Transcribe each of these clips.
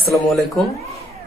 আসসালামু আলাইকুম।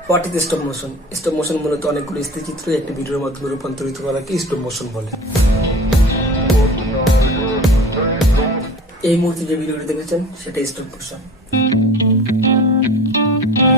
What is stop motion? Stop motion মূলত অনেকগুলো স্থিরচিত্র একটি ভিডিওর মাধ্যমে রূপান্তরিত করাকে স্টপ মোশন বলে। এই মুহূর্তে যে ভিডিওটি দেখেছেন সেটা স্টপ মোশন।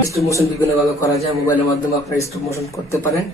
স্টপ মোশন বিভিন্ন ভাবে করা যায়। মোবাইলের মাধ্যমে আপনারা স্টপ মোশন করতে পারেন।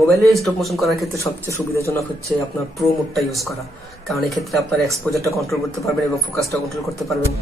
মোবাইলে স্টপ মোশন করার ক্ষেত্রে সবচেয়ে সুবিধাজনক হচ্ছে আপনার প্রো মোডটা ইউজ করা, কারণ এক্ষেত্রে আপনার এক্সপোজারটা কন্ট্রোল করতে পারবেন এবং ফোকাসটা কন্ট্রোল করতে পারবেন।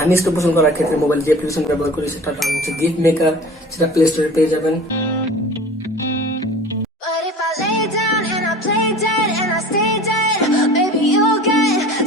আমি স্টপ মোশন করার ক্ষেত্রে মোবাইল যে অ্যাপ্লিকেশন ব্যবহার করি সেটা হচ্ছে গিফট মেকার, সেটা প্লে স্টোরে পেয়ে যাবেন।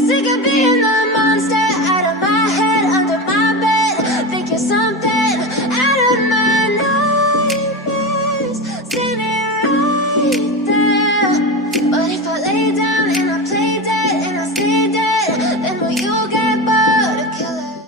Sick of being the monster out of my head, under my bed. Think you're something out of my nightmares. Standing right there. But if I lay down and I play dead and I stay dead, then will you get bored of killing?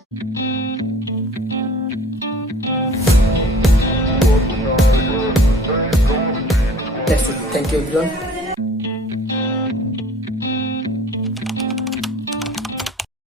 That's it. Thank you everyone.